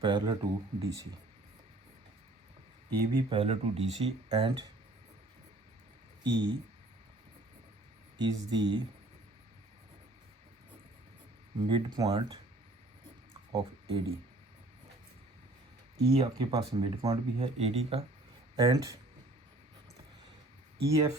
parallel to DC, AB parallel to DC, and E is the midpoint of AD। E आपके पास मिड पॉइंट भी है AD का, and EF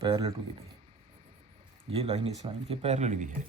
parallel to AB, ये line इस line के parallel भी है।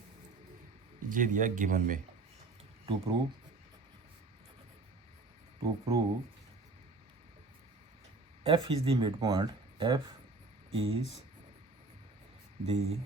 ये दिया गिवन में। To prove F is the midpoint, F is the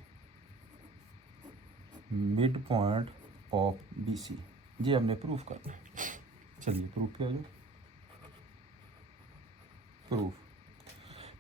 midpoint of BC, ये हमने प्रूफ करना है। चलिए प्रूफ पे आ जाओ। प्रूफ,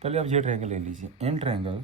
पहले आप ये ट्रायंगल ले लीजिए, in triangle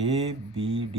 ABD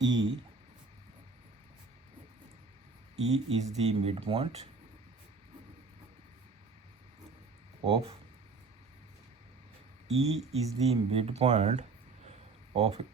E is the midpoint of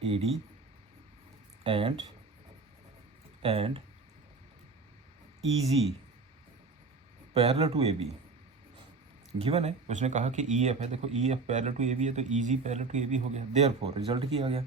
AD and EG parallel to AB given है। उसने कहा कि EF है, देखो EF पैरेलल टू AB है तो EG पैरेलल टू AB हो गया। देयरफॉर रिजल्ट किया गया,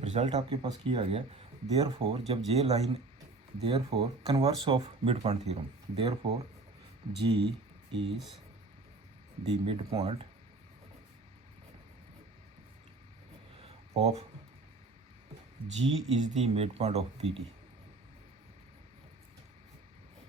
रिजल्ट आपके पास किया गया। देयरफॉर जब ये लाइन, therefore converse of mid point theorem, therefore G is the mid point of BD।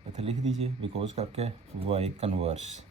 इतना लिख दीजिए, बिकॉज करके by converse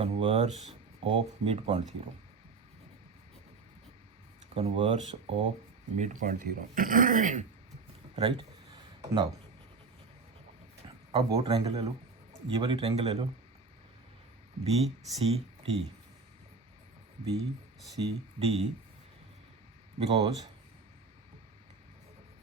of mid point theorem, converse of mid point theorem, right. Now अब वो ट्रायंगल ले लो, ये वाली ट्रायंगल ले लो, BCD, because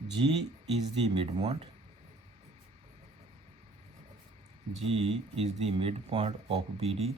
G is the midpoint of BD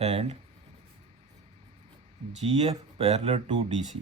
and GF parallel to DC,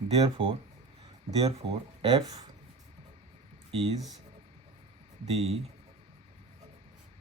therefore F is the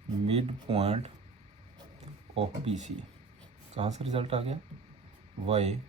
midpoint of BC। कहाँ से result आ गया, Y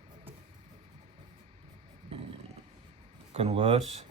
converse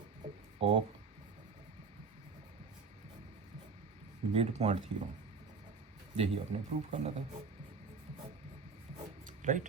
of mid point theorem, यही आपने प्रूव करना था, राइट।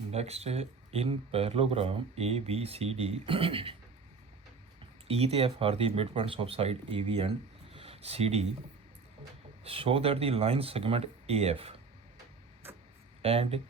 नेक्स्ट है इन पैरेललोग्राम ABCD E ਤੇ F are the midpoints of side AB and CD, show that the line segment AF and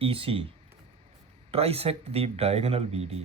EC trisect the diagonal BD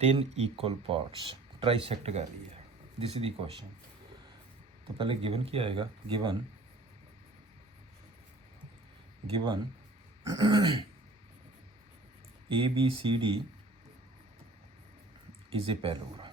in equal parts। trisect कर रही है, this is the question. तो पहले given क्या आएगा, given ABCD is a parallelogram,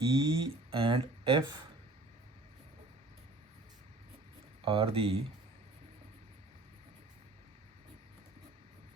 E and F are the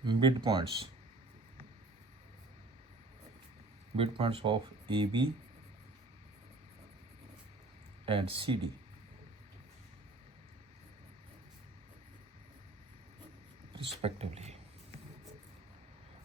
midpoints of AB and CD, respectively,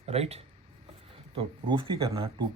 right। तो proof की करना, टू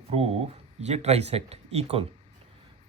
प्रूव ये trisect equal,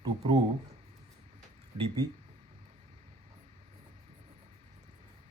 to prove DP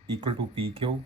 equal to P Q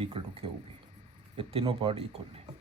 equal to Q B, ये तीनों part equal हैं।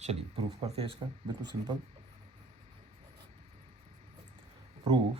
चलिए proof करते हैं इसका, बिल्कुल simple proof.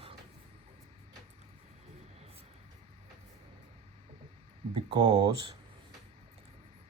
Because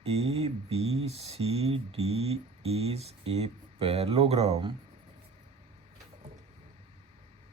A B C D is a parallelogram,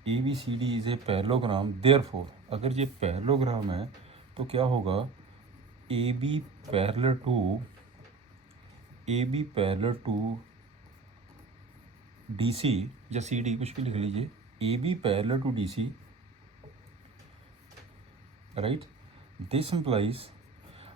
A B C D is a parallelogram, therefore अगर ये पैरेललोग्राम है तो क्या होगा, A B parallel to D C या सी डी कुछ भी लिख लीजिए, A B parallel to D C, right. This implies,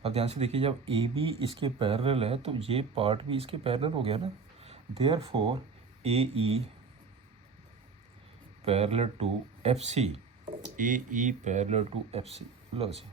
अब ध्यान से देखिए, जब ए बी इसके पैरेलल है तो ये पार्ट भी इसके पैरेलल हो गया ना, therefore A E parallel to F C, A E parallel to F C, लो से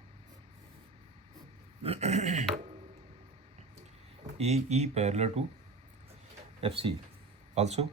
A E parallel to F C, also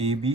A B,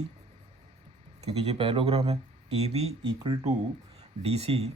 क्योंकि ये पैरेललोग्राम है, A B equal to D C,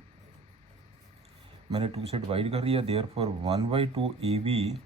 मैंने 2 से डिवाइड कर दिया, therefore 1/2 A B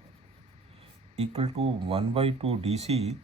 equal to 1/2 D C,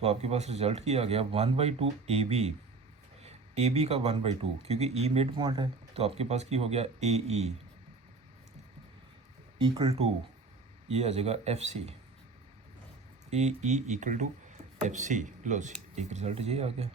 तो आपके पास रिजल्ट क्या आ गया, 1/2 ए बी का 1/2, क्योंकि ई मिड पॉइंट है तो आपके पास की हो गया ए ई इक्वल टू, ये आ जाएगा F C, A E equal to F C, लो सी, एक रिजल्ट ये आ गया,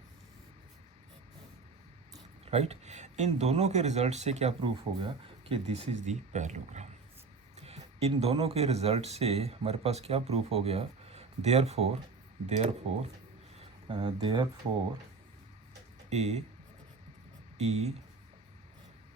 राइट। इन दोनों के रिजल्ट से क्या प्रूफ हो गया कि दिस इज़ दी पैरेललोग्राम। इन दोनों के रिजल्ट से हमारे पास क्या प्रूफ हो गया, therefore A E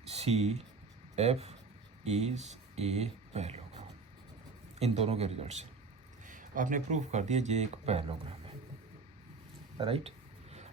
C F is a parallelogram. इन दोनों के रिजल्ट से आपने प्रूफ कर दिया ये एक पैरेललोग्राम है, राइट।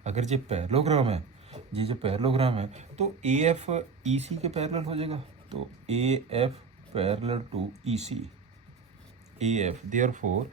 अगर ये पैरेललोग्राम है, ये जो पैरेललोग्राम है तो ए एफ ई सी के पैरेलल हो जाएगा, तो A F parallel to E C, A F, therefore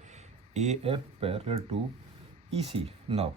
A F parallel to E C. Now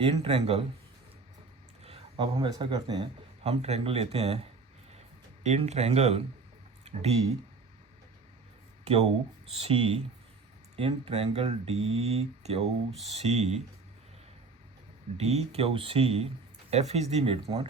in triangle, अब हम ऐसा करते हैं, हम ट्रायंगल लेते हैं, in triangle D Q C, in triangle D Q C, F is the mid point,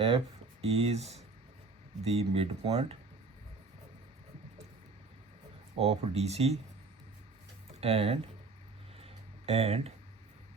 F is the mid point of D C, and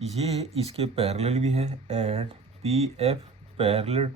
ये इसके पैरेलल भी है, and P F parallel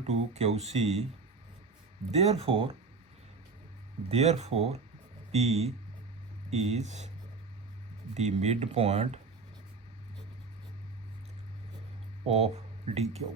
to Q C, therefore P is the midpoint of DQ.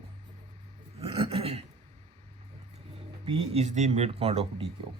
P is the midpoint of DQ,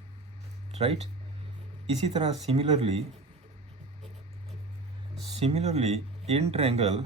right? इसी तरह similarly in triangle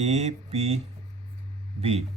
A P B,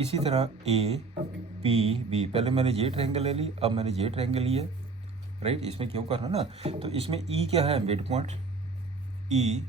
इसी तरह ए P B, पहले मैंने ये ट्रायंगल ले ली, अब मैंने ये ट्रायंगल लिया, राइट। इसमें क्यों करना ना, तो इसमें ई क्या है, midpoint, E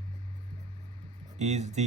is the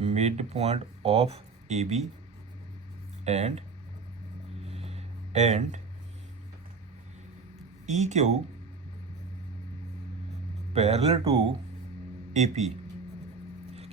mid point of A B, and E Q parallel to A P,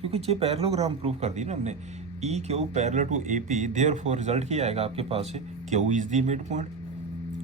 क्योंकि ये पैरेललोग्राम प्रूव कर दी ना हमने, E Q parallel to A P, therefore result क्या आएगा आपके पास से, Q is the mid point,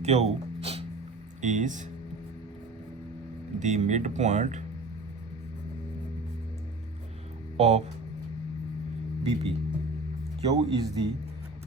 Q is the mid point of BP, Q is the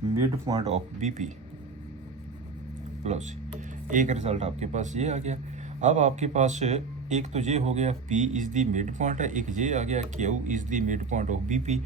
mid point of BP, plus एक रिजल्ट आपके पास ये आ गया। अब आपके पास एक तो ये हो गया P is the mid point है, एक ये आ गया Q is the mid point of BP,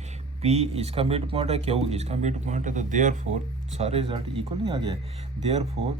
P इसका मिड पॉइंट है, Q इसका मिड पॉइंट है, तो देयरफॉर सारे रिजल्ट इक्वल नहीं आ गया, देयरफॉर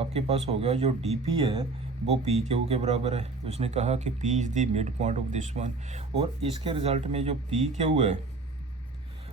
आपके पास हो गया जो DP है वो PQ के बराबर है, उसने कहा कि P is the mid point of this one, और इसके रिजल्ट में जो PQ है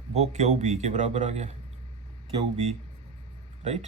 वो QB के बराबर आ गया, QB, right.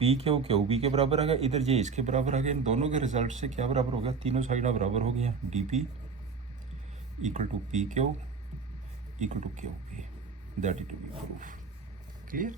P Q Q B के बराबर आ गया, इधर ये इसके बराबर आ गया। इन दोनों के रिजल्ट से क्या बराबर हो गया, तीनों साइड बराबर हो गई हैं। D P equal to P Q equal to Q P, that is to be proof. Clear,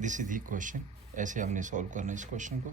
this is the question. ऐसे हमने सॉल्व करना है इस क्वेश्चन को।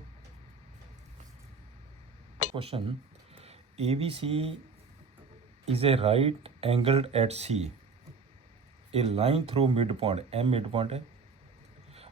Question A B C is a right angled at C, a line through midpoint, M mid point है,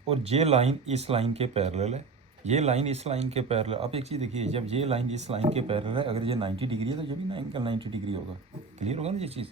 और ये line इस लाइन के पैरेलल है, ये लाइन इस लाइन के पैरेलल। अब एक चीज़ देखिए, जब ये लाइन इस लाइन के पैरेलल है, अगर ये 90 डिग्री है तो ये भी एंगल 90 डिग्री होगा। क्लियर होगा ना ये चीज़।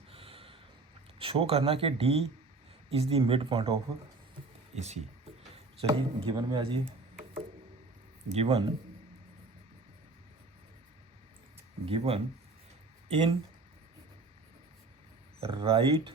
शो करना कि D is the mid point of A C. चलिए गिवन में आ जाइए। Given in right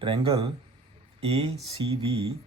triangle A C B,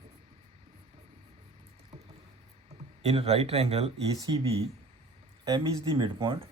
in right triangle ACB, M is the midpoint,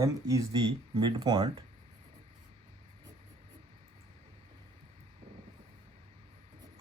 M is the midpoint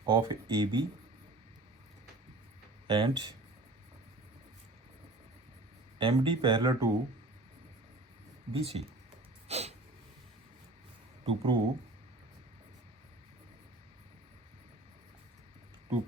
of AB, and MD parallel to BC. To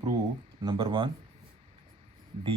prove number one, D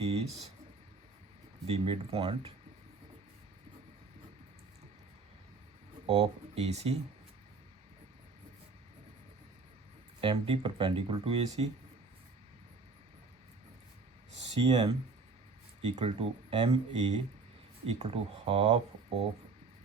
is the midpoint of AC, MD perpendicular to AC, CM equal to MA equal to half of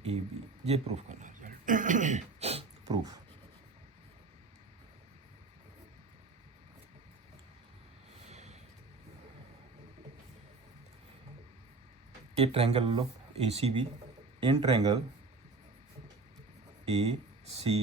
AB। ये proof करना है। Proof a triangle लो A C B, in triangle A C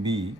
B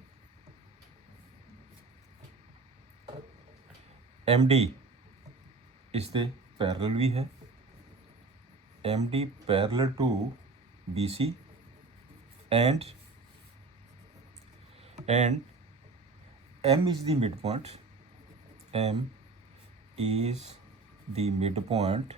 M D is the parallel भी है, M D parallel to B C, and M is the mid point, M is the mid point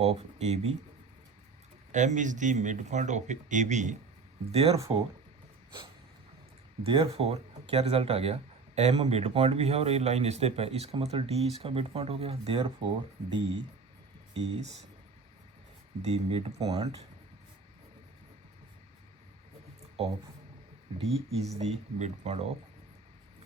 of AB, M is the midpoint of AB, therefore क्या result आ गया, M mid point भी है और ये line इस पे, इसका मतलब D इसका मिड पॉइंट हो गया। therefore D is the midpoint of D is the midpoint of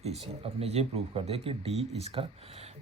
AC। आपने ये प्रूव कर दिया कि D इसका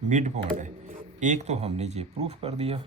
मिड पॉइंट है। एक तो हमने ये प्रूफ कर दिया,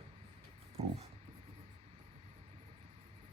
प्रूफ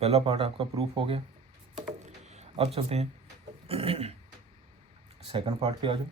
पहला पार्ट आपका प्रूफ हो गया। अब चलते हैं सेकंड पार्ट पे आ जाओ।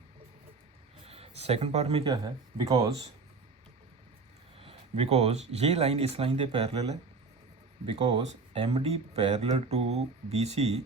सेकंड पार्ट में क्या है, बिकॉज ये लाइन इस लाइन के पैरेलल है, because M D parallel to B C,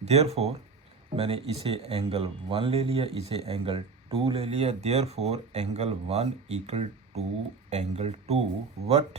therefore मैंने इसे एंगल 1 ले लिया, इसे एंगल 2 ले लिया, therefore angle 1 equal to angle 2, what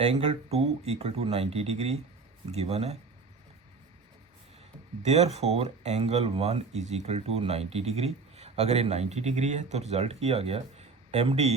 angle 2 equal to 90 degree given है, therefore angle 1 is equal to 90 degree. अगर ये 90 डिग्री है तो रिजल्ट किया गया M D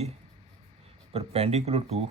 perpendicular to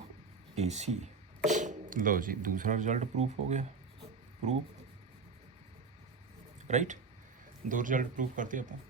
A C. लो जी, दूसरा रिजल्ट प्रूफ हो गया। प्रूफ राइट, दो रिजल्ट प्रूफ करते हैं अपन।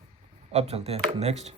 अब चलते हैं नेक्स्ट।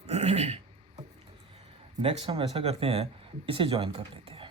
नेक्स्ट हम ऐसा करते हैं, इसे ज्वाइन कर लेते हैं,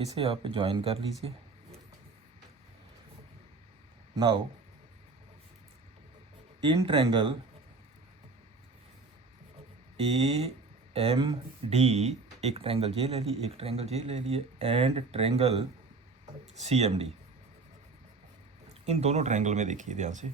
इसे आप ज्वाइन कर लीजिए। Now in triangle A M D, एक ट्रायंगल ये ले लिए, एक ट्रायंगल ये ले लिए, and triangle C M D, इन दोनों ट्रायंगल में देखिए ध्यान से।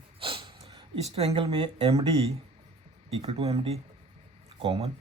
इस ट्रायंगल में M D equal to M D common,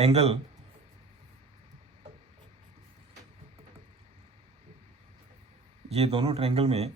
angle ये दोनों ट्रायंगल में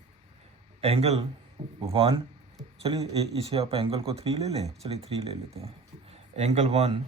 एंगल 1, चलिए इसे आप एंगल को 3 ले लें, चलिए 3 ले लेते हैं। एंगल 1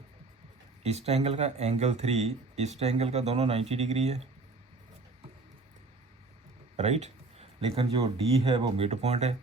इस ट्रायंगल का, एंगल 3 इस ट्रायंगल का, दोनों 90 डिग्री है। राइट। लेकिन जो डी है वो मिड पॉइंट है,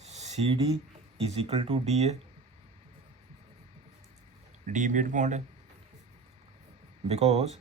C D is equal to D A, D mid point है because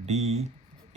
D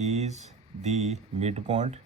is the mid point,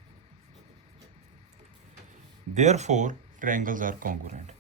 therefore triangles are congruent,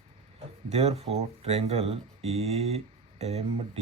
therefore triangle AMD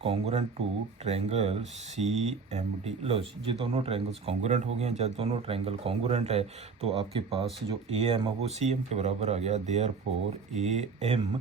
congruent to triangle CMD। लो जी, ये दोनों triangles congruent हो गए हैं। जब दोनों ट्रायंगल कॉन्ग्रुएंट है तो आपके पास जो AM है वो CM के बराबर आ गया, therefore AM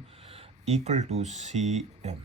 equal to CM,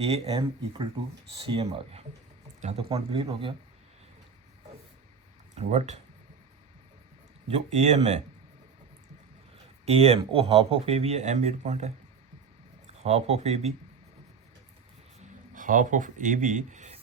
AM equal to CM आ गया। यहाँ तो पॉइंट क्लियर हो गया। वट जो AM है, AM वो हाफ ऑफ AB है, M मिड पॉइंट है, half of AB, half of AB।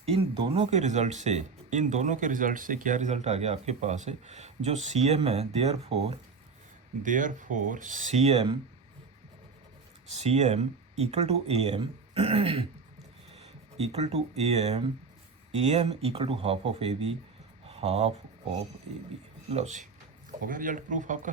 इन दोनों के रिजल्ट से, इन दोनों के रिजल्ट से क्या रिजल्ट आ गया आपके पास है, जो CM है, therefore CM equal to AM equal to AM equal to half of AB, half of AB। लो जी, हो गया रिजल्ट प्रूफ आपका।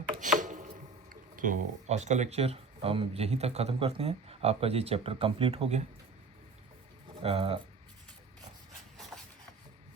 तो आज का लेक्चर हम यहीं तक ख़त्म करते हैं। आपका ये चैप्टर कंप्लीट हो गया।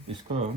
इसका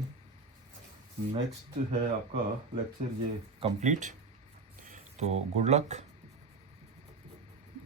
नेक्स्ट है आपका लेक्चर ये कंप्लीट। तो गुड लक,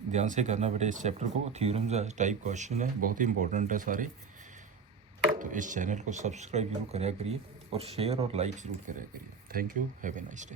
ध्यान से करना बेटा इस चैप्टर को। थ्योरम्स टाइप क्वेश्चन है, बहुत ही इंपॉर्टेंट है सारे। तो इस चैनल को सब्सक्राइब जरूर करा करिए और शेयर और लाइक ज़रूर करा करिए। Thank you, have a nice day.